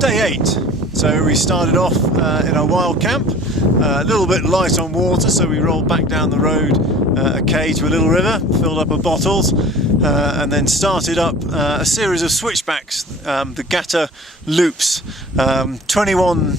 Day 8. So we started off in our wild camp, a little bit light on water, so we rolled back down the road a K to a little river, filled up our bottles, and then started up a series of switchbacks, the Gata loops, 21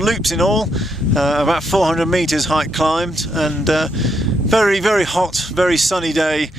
loops in all, about 400 meters height climbed, and very, very hot, very sunny day,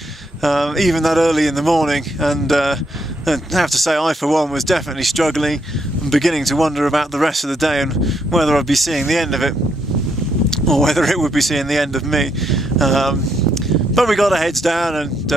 even that early in the morning, and I have to say I for one was definitely struggling and beginning to wonder about the rest of the day and whether I'd be seeing the end of it or whether it would be seeing the end of me. But we got our heads down and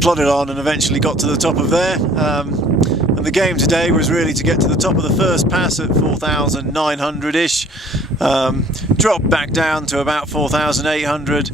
plodded on and eventually got to the top of there. And the game today was really to get to the top of the first pass at 4,900-ish, drop back down to about 4,800,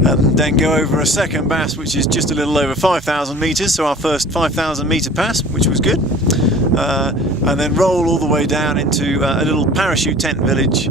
and then go over a second pass which is just a little over 5,000 meters, so our first 5,000 meter pass, which was good, and then roll all the way down into a little parachute tent village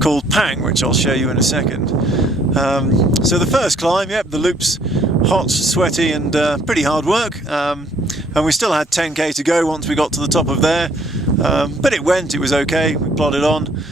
called Pang, which I'll show you in a second. So the first climb, yep, the loop's hot, sweaty and pretty hard work, and we still had 10k to go once we got to the top of there, but it was okay, we plodded on.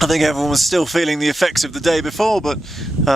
I think everyone was still feeling the effects of the day before, but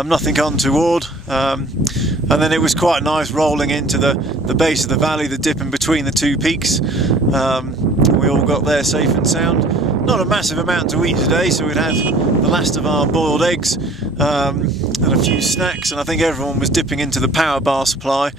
nothing untoward. And then it was quite nice rolling into the base of the valley, the dip in between the two peaks. We all got there safe and sound. Not a massive amount to eat today, so we'd had the last of our boiled eggs and a few snacks, and I think everyone was dipping into the power bar supply,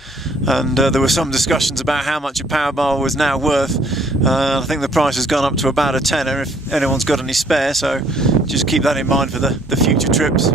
and there were some discussions about how much a power bar was now worth. I think the price has gone up to about a tenner if anyone's got any spare, so just keep that in mind for the future trips.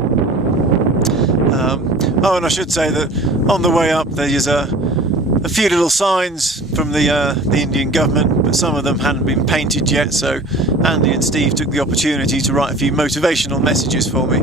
Oh, and I should say that on the way up there's a few little signs from the Indian government, but some of them hadn't been painted yet, so Andy and Steve took the opportunity to write a few motivational messages for me,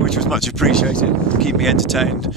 which was much appreciated to keep me entertained.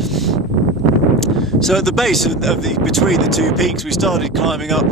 So at the base of between the two peaks, we started climbing up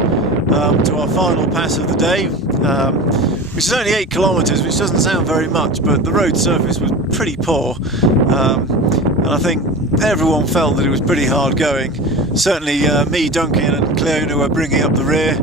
to our final pass of the day, which is only 8 kilometres, which doesn't sound very much, but the road surface was pretty poor, and I think everyone felt that it was pretty hard going. Certainly me, Duncan and Cleona were bringing up the rear,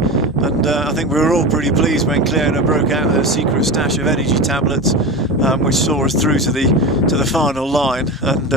and I think we were all pretty pleased when Cleona broke out her secret stash of energy tablets, which saw us through to the final line, and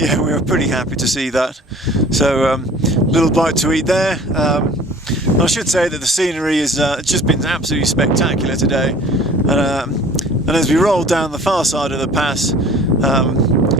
yeah, we were pretty happy to see that. So little bite to eat there. I should say that the scenery has just been absolutely spectacular today, and as we rolled down the far side of the pass,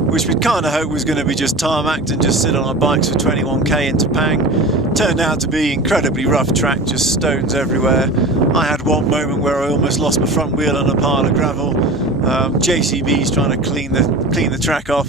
which we kind of hoped was going to be just tarmacked and just sit on our bikes for 21k into Pang, turned out to be incredibly rough track, just stones everywhere. I had one moment where I almost lost my front wheel on a pile of gravel. JCB's trying to clean the track off,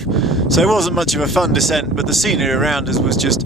so it wasn't much of a fun descent, but the scenery around us was just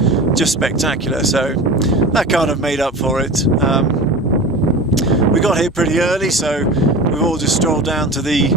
spectacular, so that kind of made up for it. We got here pretty early, so we've all just strolled down to the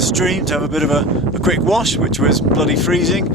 stream to have a bit of a quick wash, which was bloody freezing.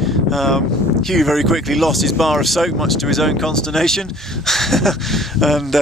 Hugh very quickly lost his bar of soap, much to his own consternation. And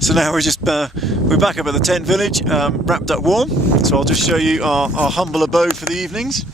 so now we're back up at the tent village, wrapped up warm. So I'll just show you our humble abode for the evenings.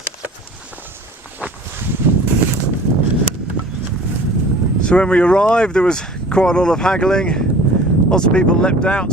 So when we arrived, there was quite a lot of haggling. Lots of people leapt out.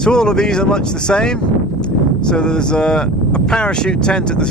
So all of these are much the same. So there's a parachute tent at the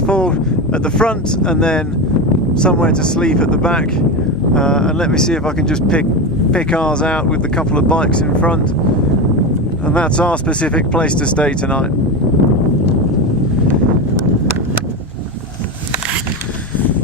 front, and then somewhere to sleep at the back. And let me see if I can just pick ours out with the couple of bikes in front. And that's our specific place to stay tonight.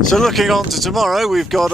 So looking on to tomorrow, we've got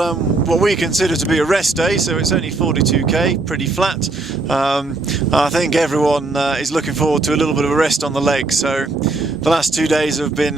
what we consider to be a rest day, so it's only 42k, pretty flat. I think everyone is looking forward to a little bit of a rest on the legs, so the last 2 days have been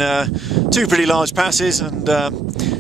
2 pretty large passes, and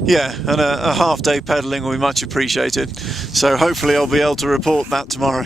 yeah, and a half day pedalling will be much appreciated. So hopefully I'll be able to report that tomorrow.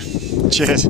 Cheers.